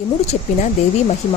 యముడు చెప్పిన దేవీ మహిమ.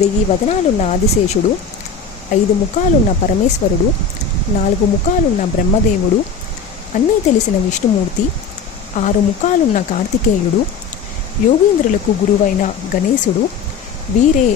1000 వదనాలున్న ఆదిశేషుడు, 5 ముఖాలున్న పరమేశ్వరుడు, 4 ముఖాలున్న బ్రహ్మదేవుడు, అన్నీ తెలిసిన విష్ణుమూర్తి, 6 ముఖాలున్న కార్తికేయుడు, యోగీంద్రులకు గురువైన గణేశుడు, వీరే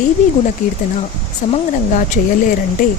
దేవీ గుణ కీర్తన సమగ్రంగా చేయలేరంటే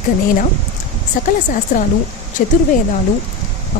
ఇక నేనా? సకల శాస్త్రాలు, చతుర్వేదాలు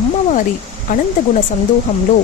అమ్మవారి అనంతగుణ సందోహంలో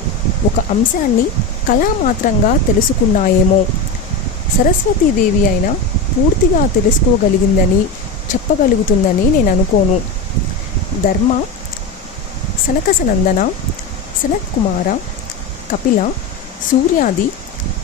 ఒక అంశాన్ని కళామాత్రంగా తెలుసుకున్నాయేమో. సరస్వతీదేవి అయినా పూర్తిగా తెలుసుకోగలిగిందని చెప్పగలుగుతుందని నేను అనుకోను. ధర్మ, సనకసనందన, సనత్కుమార, కపిల, సూర్యాది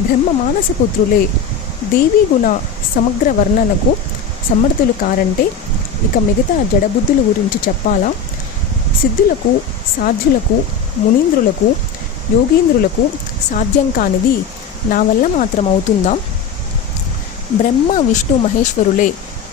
బ్రహ్మ మానసపుత్రులే దేవీ గుణ సమగ్ర వర్ణనకు సమర్థులు కారంటే ఇక మిగతా జడబుద్ధుల గురించి చెప్పాలా? సిద్ధులకు, సాధ్యులకు, మునీంద్రులకు, యోగీంద్రులకు సాధ్యం కానిది నా వల్ల మాత్రం అవుతుందా? బ్రహ్మ, విష్ణు, మహేశ్వరులే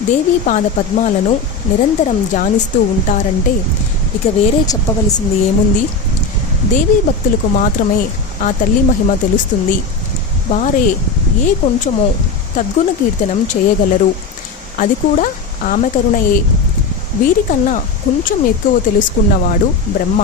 దేవీ పాద పద్మాలను నిరంతరం ధ్యానిస్తూ ఉంటారంటే ఇక వేరే చెప్పవలసింది ఏముంది? దేవీ భక్తులకు మాత్రమే ఆ తల్లి మహిమ తెలుస్తుంది. వారే ఏ కొంచెమో తద్గుణ కీర్తనం చేయగలరు. అది కూడా ఆమె కరుణయే. వీరికన్నా కొంచెం ఎక్కువ తెలుసుకున్నవాడు బ్రహ్మ.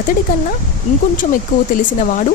అతడికన్నా ఇంకొంచెం ఎక్కువ తెలిసినవాడు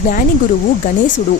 జ్ఞాని గురువు గణేశుడు.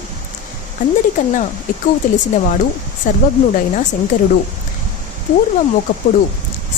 అందరికన్నా ఎక్కువ తెలిసినవాడు సర్వజ్ఞుడైన శంకరుడు. పూర్వం ఒకప్పుడు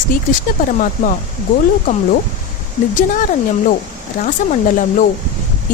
శ్రీకృష్ణ పరమాత్మ గోలోకంలో నిర్జనారణ్యంలో రాసమండలంలో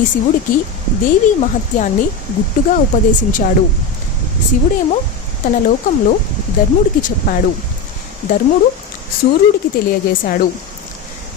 ఈ శివుడికి దేవీ మహత్యాన్ని గుట్టుగా ఉపదేశించాడు. శివుడేమో తన లోకంలో ధర్ముడికి చెప్పాడు. ధర్ముడు సూర్యుడికి తెలియజేశాడు.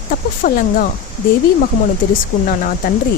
తపఫలంగా దేవీ మహిమను తెలుసుకున్న నా తండ్రి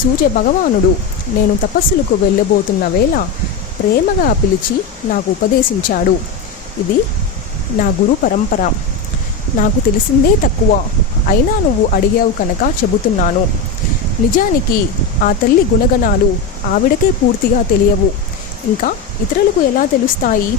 సూర్య భగవానుడు నేను తపస్సులకు వెళ్ళబోతున్న వేళ ప్రేమగా పిలిచి నాకు ఉపదేశించాడు. ఇది నా గురు పరంపర. నాకు తెలిసిందే తక్కువ, అయినా నువ్వు అడిగావు కనుక చెబుతున్నాను. నిజానికి ఆ తల్లి గుణగణాలు ఆవిడకే పూర్తిగా తెలియవు. ఇంకా ఇతరులకు ఎలా తెలుస్తాయి?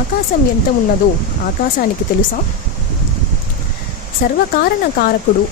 ఆకాశం ఎంత ఉన్నదో ఆకాశానికి తెలుసా? సర్వకారణ కారకుడు,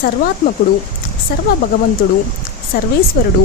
సర్వాత్మకుడు, సర్వభగవంతుడు, సర్వేశ్వరుడు,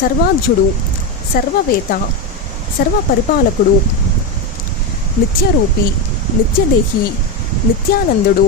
సర్వాధ్యుడు, సర్వవేత, సర్వపరిపాలకుడు, నిత్యరూపి, నిత్యదేహి, నిత్యానందుడు,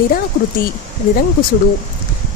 నిరాకృతి, నిరంకుశుడు,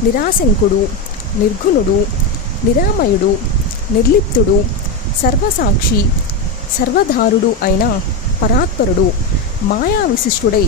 నిరాశంకుడు, నిర్గుణుడు, నిరామయుడు, నిర్లిప్తుడు, సర్వసాక్షి, సర్వధారుడు అయిన పరాత్పరుడు, మాయా విశిష్టుడై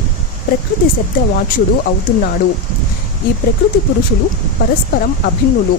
ప్రకృతి శబ్దవాచ్యుడు అవుతున్నాడు. ఈ ప్రకృతి పురుషులు పరస్పరం అభిన్నులు.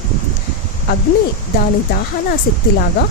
అగ్ని దాని దాహనా శక్తిలాగా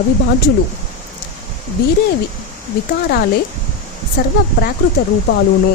అవిభాజ్యులు. వీరే వికారాలే సర్వ ప్రాకృత రూపాలును.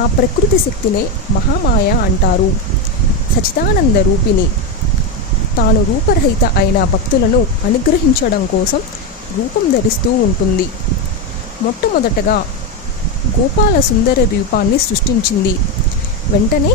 ఆ ప్రకృతి శక్తినే మహామాయ అంటారు. సచిదానంద రూపిణి. తాను రూపరహిత అయిన భక్తులను అనుగ్రహించడం కోసం రూపం ధరిస్తూ ఉంటుంది. మొట్టమొదటగా గోపాల సుందర రూపాన్ని సృష్టించింది. వెంటనే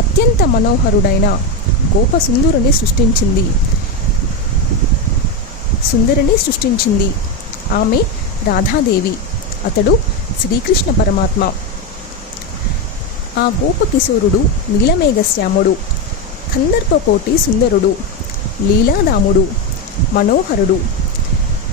అత్యంత మనోహరుడైన గోపసుందరుని సృష్టించింది. ఆమె రాధాదేవి, అతడు శ్రీకృష్ణ పరమాత్మ. ఆ గోపకిశోరుడు నీలమేఘశ్యాముడు, కందర్పకోటి సుందరుడు, లీలాదాముడు, మనోహరుడు,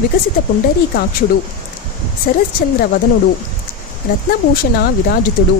వికసిత పుండరీకాక్షుడు, శరశ్చంద్ర వదనుడు, రత్నభూషణ విరాజితుడు,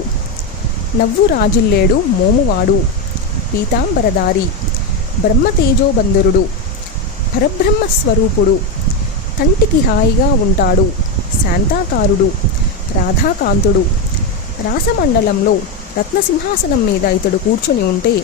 నవ్వు రాజిల్లేడు మోమువాడు, పీతాంబరధారి, బ్రహ్మతేజోబంధురుడు, పరబ్రహ్మస్వరూపుడు, కంటికి హాయిగా ఉంటాడు, శాంతాకారుడు, రాధాకాంతుడు. రాసమండలంలో రత్నసింహాసనం మీద ఇతడు కూర్చొని ఉంటే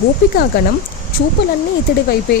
గోపికాగణం చూపులన్నీ ఇతడి వైపే,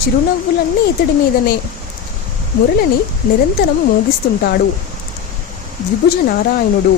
చిరునవ్వులన్నీ ఇతడి మీదనే. మురళిని నిరంతరం మోగిస్తుంటాడు. ద్విభుజ నారాయణుడు,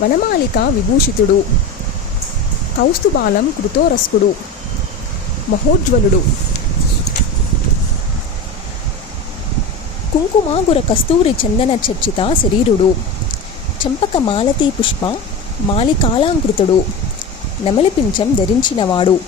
వనమాలిక విభూషితుడు, కౌస్తుబాలం కృతోరస్కుడు, మహోజ్వలుడు, కుంకుమాగుర కస్తూరి చందన చర్చిత శరీరుడు, చంపక మాలతీ పుష్ప మాలికాలాంకృతుడు, నెమలిపించం ధరించినవాడు.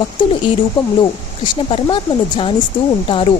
భక్తులు ఈ రూపంలో కృష్ణ పరమాత్మను ధ్యానిస్తూ ఉంటారు.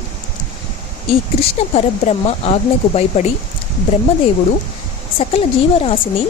ఈ కృష్ణ పరబ్రహ్మ ఆజ్ఞకు భయపడి బ్రహ్మదేవుడు సకల జీవరాశిని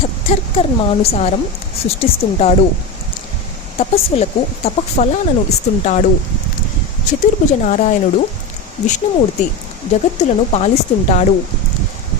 తత్తర్కర్మానుసారం సృష్టిస్తుంటాడు. తపస్సులకు తపఫలాలను ఇస్తుంటాడు. చతుర్భుజ నారాయణుడు విష్ణుమూర్తి జగత్తులను పాలిస్తుంటాడు.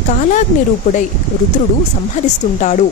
కాలాగ్ని రూపుడై రుద్రుడు సంహరిస్తుంటాడు.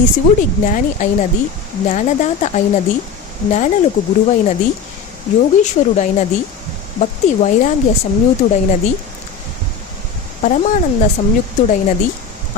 ఈ శివుడి జ్ఞాని అయినది, జ్ఞానదాత అయినది, జ్ఞానులకు గురువైనది, యోగీశ్వరుడైనది, భక్తి వైరాగ్య సంయుతుడైనది, పరమానంద సంయుక్తుడైనది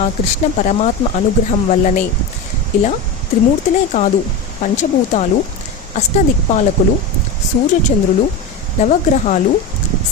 ఆ కృష్ణ పరమాత్మ అనుగ్రహం వల్లనే. ఇలా త్రిమూర్తులే కాదు, పంచభూతాలు, అష్టదిక్పాలకులు, సూర్యచంద్రులు, నవగ్రహాలు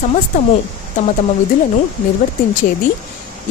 సమస్తము తమ తమ విధులను నిర్వర్తించేది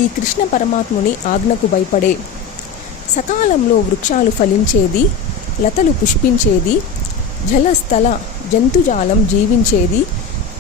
ఈ కృష్ణ పరమాత్ముని ఆజ్ఞకు భయపడే. సకాలంలో వృక్షాలు ఫలించేది, లతలు పుష్పించేది, జలస్థల జంతుజాలం జీవించేది,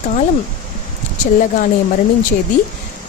కాలం చెల్లగానే మరణించేది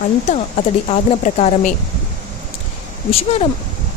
అంతా అతడి ఆజ్ఞ ప్రకారమే.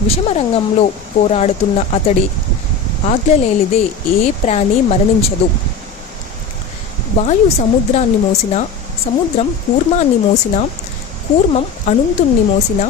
విషమరంగంలో పోరాడుతున్న అతడి ఆజ్ఞ లేనిదే ఏ ప్రాణి మరణించదు. వాయు సముద్రాన్ని మోసినా, సముద్రం కూర్మాన్ని మోసినా, కూర్మం అనంతుణ్ణి మోసినా,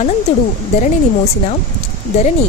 అనంతుడు ధరణిని మోసినా, ధరణి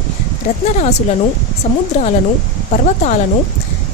రత్నరాశులను, సముద్రాలను, పర్వతాలను,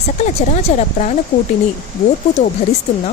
సకల చరాచర ప్రాణకోటిని ఓర్పుతో భరిస్తున్న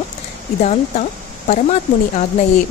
ఇదంతా పరమాత్ముని ఆజ్ఞయే.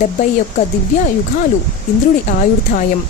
71 దివ్య యుగాలు ఇంద్రుడి ఆయుర్దాయం.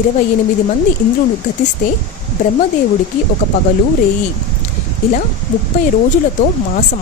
28 మంది ఇంద్రులు గతిస్తే బ్రహ్మదేవుడికి ఒక పగలు రేయి. ఇలా 30 రోజులతో మాసం,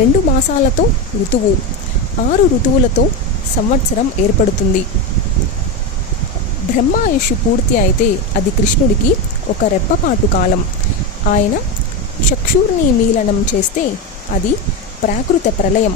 2 మాసాలతో ఋతువు, 6 ఋతువులతో సంవత్సరం ఏర్పడుతుంది. బ్రహ్మాయుషు పూర్తి అయితే అది కృష్ణుడికి ఒక రెప్పపాటు కాలం. ఆయన చక్షుర్ని మీలనం చేస్తే అది ప్రాకృత ప్రళయం.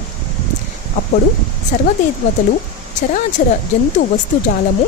అప్పుడు సర్వదేవతలు, చరాచర జంతు వస్తుజాలము,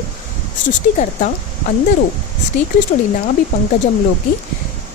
సృష్టికర్త అందరూ శ్రీకృష్ణుడి నాభి పంకజంలోకి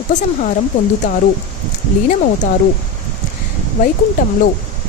ఉపసంహారం పొందుతారు, లీనమవుతారు. వైకుంఠంలో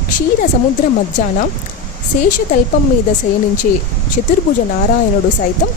క్షీర సముద్ర మధ్యాన శేషతల్పం మీద శయనించే చతుర్భుజ నారాయణుడు సైతం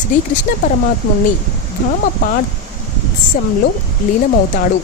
శ్రీకృష్ణ పరమాత్ముని వామపార్శ్వంలో లీనమవుతాడు.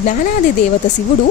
జ్ఞానాది దేవత శివుడు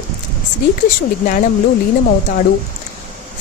శ్రీకృష్ణుడి జ్ఞానంలో లీనమవుతాడు.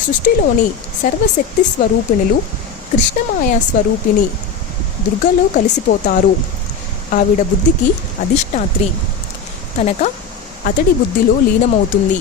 సృష్టిలోని సర్వశక్తి స్వరూపిణులు కృష్ణమాయా స్వరూపిణి దుర్గలో కలిసిపోతారు. ఆవిడ బుద్ధికి అధిష్టాత్రి కనుక అతడి బుద్ధిలో లీనమవుతుంది.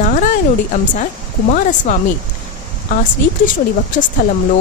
నారాయణుడి అంశ కుమారస్వామి ఆ శ్రీకృష్ణుడి వక్షస్థలంలో,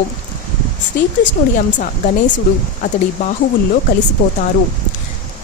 శ్రీకృష్ణుడి అంశ గణేశుడు అతడి బాహువుల్లో కలిసిపోతారు.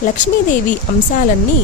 లక్ష్మీదేవి అంశాలన్నీ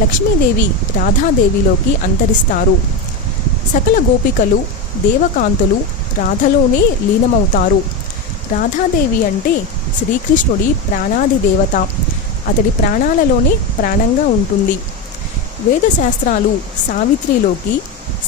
లక్ష్మీదేవి రాధాదేవిలోకి అంతరిస్తారు. సకల గోపికలు, దేవకాంతులు రాధలోనే లీనమవుతారు. రాధాదేవి అంటే శ్రీకృష్ణుడి ప్రాణాది దేవత. అతడి ప్రాణాలలోనే ప్రాణంగా ఉంటుంది. వేదశాస్త్రాలు సావిత్రిలోకి,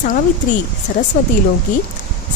సావిత్రి సరస్వతిలోకి,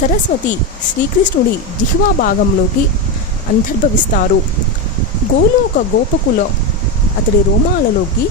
సరస్వతి శ్రీకృష్ణుడి జిహ్వా భాగంలోకి అంతర్భవిస్తారు. గోలోక గోపకుల అతడి రోమాలలోకి,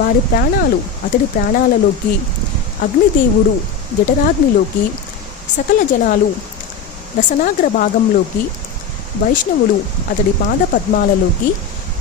వారి ప్రాణాలు అతడి ప్రాణాలలోకి, అగ్నిదేవుడు జఠరాగ్నిలోకి, సకల జనాలు రసనాగ్ర భాగంలోకి, వైష్ణవుడు అతడి పాద పద్మాలలోకి,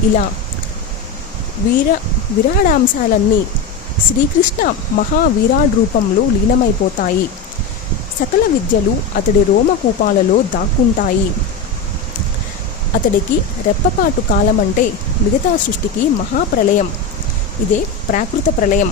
ఇలా విరాడాంశాలన్నీ శ్రీకృష్ణ మహావిరాడ్ రూపంలో లీనమైపోతాయి. సకల విద్యలు అతడి రోమకూపాలలో దాక్కుంటాయి. అతడికి రెప్పపాటు కాలం అంటే మిగతా సృష్టికి మహాప్రళయం. ఇదే ప్రాకృత ప్రళయం.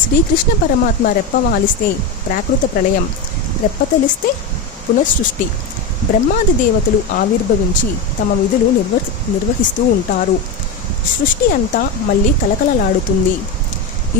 శ్రీకృష్ణ పరమాత్మ రెప్ప వాలిస్తే ప్రాకృత ప్రళయం, రెప్పతలిస్తే పునఃసృష్టి. బ్రహ్మాది దేవతలు ఆవిర్భవించి తమ విధులు నిర్వహిస్తూ ఉంటారు. సృష్టి అంతా మళ్ళీ కలకలలాడుతుంది.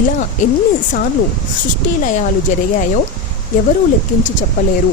ఇలా ఎన్నిసార్లు సృష్టి లయాలు జరిగాయో ఎవరూ లెక్కించి చెప్పలేరు.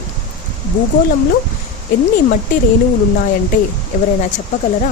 భూగోళంలో ఎన్ని మట్టి రేణువులున్నాయంటే ఎవరైనా చెప్పగలరా?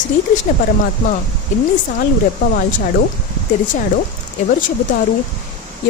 శ్రీకృష్ణ పరమాత్మ ఎన్నిసార్లు రెప్ప వాల్చాడో, తెరిచాడో ఎవరు చెబుతారు?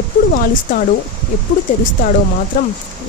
ఎప్పుడు వాలుస్తాడో, ఎప్పుడు తెరుస్తాడో మాత్రం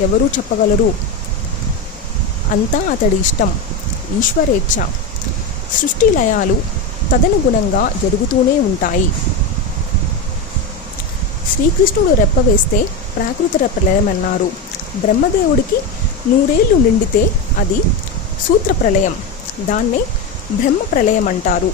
ఎవరూ చెప్పగలరు. అంతా అతడి ఇష్టం, ఈశ్వరేచ్ఛ. సృష్టి లయాలు తదనుగుణంగా జరుగుతూనే ఉంటాయి. శ్రీకృష్ణుడు రెప్ప వేస్తే ప్రాకృత ప్రళయమన్నారు. బ్రహ్మదేవుడికి 100 ఏళ్ళు నిండితే అది సూత్ర ప్రళయం. దాన్నే బ్రహ్మ ప్రళయం అంటారు.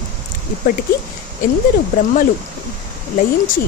ఇప్పటికీ ఎందరు బ్రహ్మలు లయించి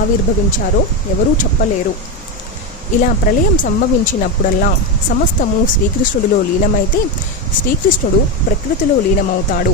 ఆవిర్భవించారో ఎవరూ చెప్పలేరు. ఇలా ప్రళయం సంభవించినప్పుడల్లా సమస్తము శ్రీకృష్ణుడిలో లీనమైతే శ్రీకృష్ణుడు ప్రకృతిలో లీనమవుతాడు.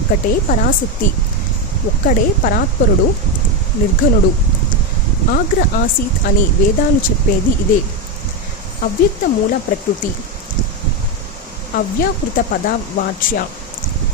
ఒక్కటే పరాశక్తి, ఒక్కడే పరాత్పరుడు, నిర్గుణుడు. ఆగ్ర ఆసీత్ అని వేదాలు చెప్పేది ఇదే. అవ్యక్త మూల ప్రకృతి, అవ్యాకృత పదవాచ్య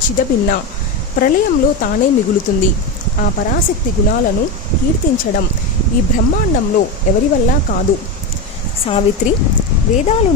చిదభిన్న ప్రళయంలో తానే మిగులుతుంది. ఆ పరాశక్తి గుణాలను కీర్తించడం ఈ బ్రహ్మాండంలో ఎవరి వల్ల కాదు. సావిత్రి వేదాలు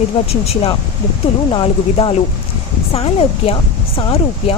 నిర్వచించిన ముక్తులు 4 విధాలు: సాలోక్య, సారూప్య,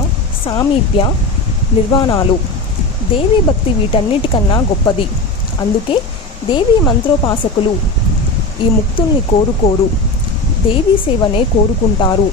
సామీప్య, నిర్వాణాలు. దేవీ భక్తి వీటన్నిటికన్నా గొప్పది. అందుకే దేవీ మంత్రోపాసకులు ఈ ముక్తుల్ని కోరుకోరు, దేవీ సేవనే కోరుకుంటారు.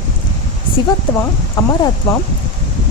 శివత్వ, అమరత్వ,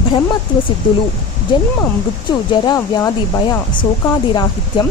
బ్రహ్మత్వ సిద్ధులు, జన్మ మృత్యు జర వ్యాధి భయ శోకాదిరాహిత్యం,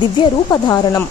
దివ్య రూపధారణం,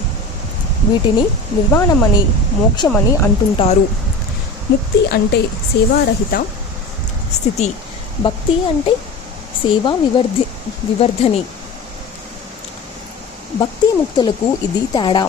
వీటిని నిర్వాణమని మోక్షమని అంటుంటారు. ముక్తి అంటే సేవారహిత స్థితి, భక్తి అంటే సేవా వివర్ధని. భక్తి ముక్తులకు ఇది తేడా.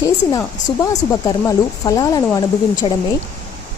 చేసిన శుభాశుభ కర్మలు ఫలాలను అనుభవించడమే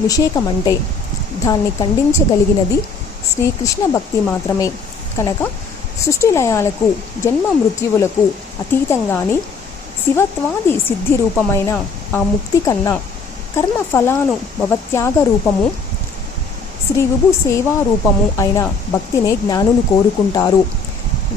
నిషేకమంటే. దాన్ని ఖండించగలిగినది శ్రీకృష్ణ భక్తి మాత్రమే. కనుక సృష్టి లయాలకు జన్మ మృత్యువులకు అతీతంగాని శివత్వాది సిద్ధి రూపమైన ఆ ముక్తి కన్నా కర్మ ఫలాను భవత్యాగ రూపము, శ్రీ విభు సేవా రూపము అయిన భక్తినే జ్ఞానులు కోరుకుంటారు.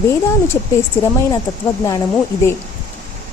వేదాలు చెప్పే స్థిరమైన తత్వజ్ఞానము ఇదే.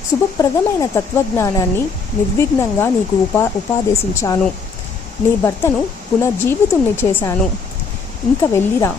శుభప్రదమైన తత్వజ్ఞానాన్ని నిర్విఘ్నంగా నీకు ఉపాదేశించాను. నీ భర్తను పునర్జీవితుణ్ణి చేశాను. ఇంక వెళ్ళిరా,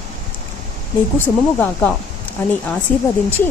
నీకు శుభముగాక అని ఆశీర్వదించి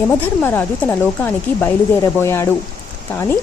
యమధర్మరాజు తన లోకానికి బయలుదేరబోయాడు. కానీ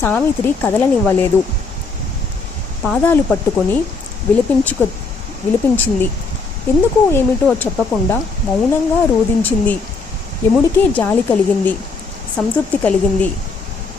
సావిత్రి కదలనివ్వలేదు. పాదాలు పట్టుకొని విలిపించింది. ఎందుకో ఏమిటో చెప్పకుండా మౌనంగా రోధించింది. యముడికే జాలి కలిగింది, సంతృప్తి కలిగింది.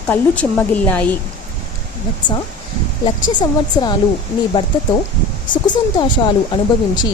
కళ్ళు చెమ్మగిల్లాయి. వత్స, 1,00,000 సంవత్సరాలు నీ భర్తతో సుఖసంతోషాలు అనుభవించి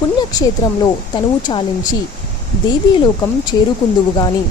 పుణ్యక్షేత్రంలో తనువు చాలించి దేవీలోకం చేరుకుందువు గాని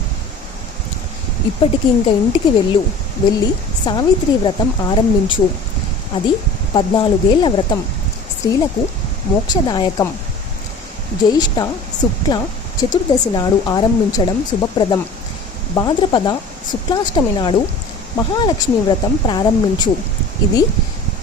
ఇప్పటికి ఇంక ఇంటికి వెళ్ళి సావిత్రి వ్రతం ఆరంభించు. అది 14 ఏళ్ల వ్రతం. స్త్రీలకు మోక్షదాయకం. జ్యేష్ఠ శుక్ల చతుర్దశి నాడు ఆరంభించడం శుభప్రదం. భాద్రపద శుక్లాష్టమి నాడు మహాలక్ష్మి వ్రతం ప్రారంభించు. ఇది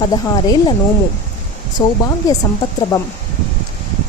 16 ఏళ్ల నోము, సౌభాగ్య సంపత్రభం.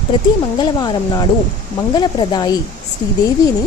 ప్రతి మంగళవారం నాడు మంగళప్రదాయి శ్రీదేవిని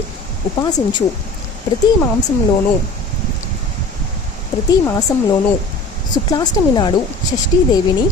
ఉపాసించు. ప్రతి మాసంలోనూ శుక్లాష్టమి నాడు షష్ఠీదేవిని,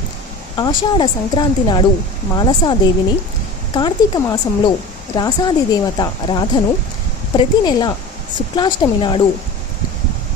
ఆషాఢ సంక్రాంతి నాడు మానసాదేవిని, కార్తీక మాసంలో రాసాది దేవత రాధను, ప్రతి నెల శుక్లాష్టమి నాడు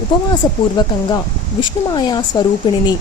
ఉపవాసపూర్వకంగా విష్ణుమాయా స్వరూపిణిని,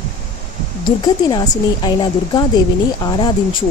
దుర్గతి నాశిని అయిన దుర్గాదేవిని ఆరాధించు.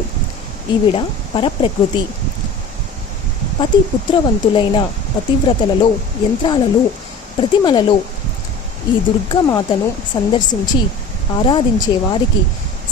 ఈవిడ పరప్రకృతి. పతి పుత్రవంతులైన పతివ్రతలలో, యంత్రాలలో, ప్రతిమలలో ఈ దుర్గామాతను సందర్శించి ఆరాధించే వారికి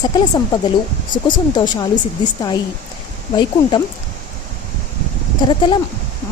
సకల సంపదలు, సుఖసంతోషాలు సిద్ధిస్తాయి. వైకుంఠం కరతల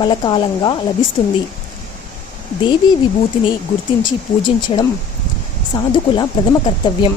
మలకాలంగా లభిస్తుంది. దేవీ విభూతిని గుర్తించి పూజించడం సాధుకుల ప్రథమ కర్తవ్యం.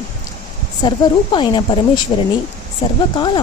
సర్వరూప అయిన పరమేశ్వరిని సర్వకాల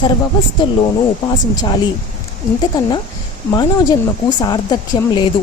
సర్వవస్థల్లోనూ ఉపాసించాలి. ఇంతకన్నా మానవ జన్మకు సార్థక్యం లేదు,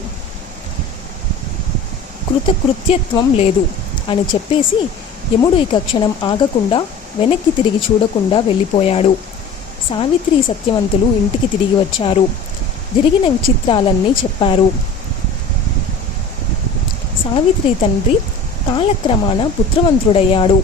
కృతకృత్యత్వం లేదు అని చెప్పేసి యముడు ఇక క్షణం ఆగకుండా వెనక్కి తిరిగి చూడకుండా వెళ్ళిపోయాడు. సావిత్రి సత్యవంతులు ఇంటికి తిరిగి వచ్చారు. జరిగిన విచిత్రాలన్నీ చెప్పారు. సావిత్రి తండ్రి కాలక్రమాన పుత్రవంతుడయ్యాడు.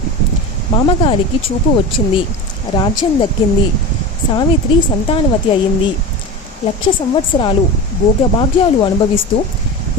మామగారికి చూపు వచ్చింది, రాజ్యం దక్కింది. సావిత్రి సంతానవతి అయింది. 1,00,000 సంవత్సరాలు భోగభాగ్యాలు అనుభవిస్తూ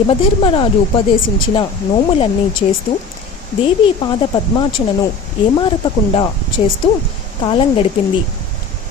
యమధర్మరాజు ఉపదేశించిన నోములన్నీ చేస్తూ దేవీ పాద పద్మార్చనను ఏమారపకుండా చేస్తూ కాలం గడిపింది.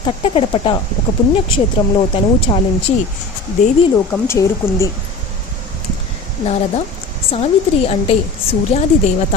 కట్టకడపట ఒక పుణ్యక్షేత్రంలో తనువు చాలించి దేవీలోకం చేరుకుంది. నారద, సావిత్రి అంటే సూర్యాది దేవత,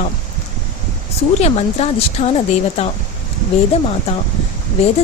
సూర్య మంత్రాధిష్టాన దేవత, వేదమాత, వేద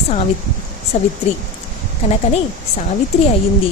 సవిత్రి కనుకనే సావిత్రి అయింది.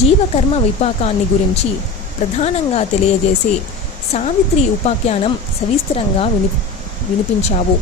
జీవకర్మ విపాకాన్ని గురించి ప్రధానంగా తెలియజేసే సావిత్రి ఉపాఖ్యానం సవిస్తరంగా వినిపించావు.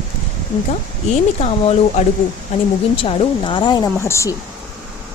ఇంకా ఏమి కావాలో అడుగు అని ముగించాడు నారాయణ మహర్షి.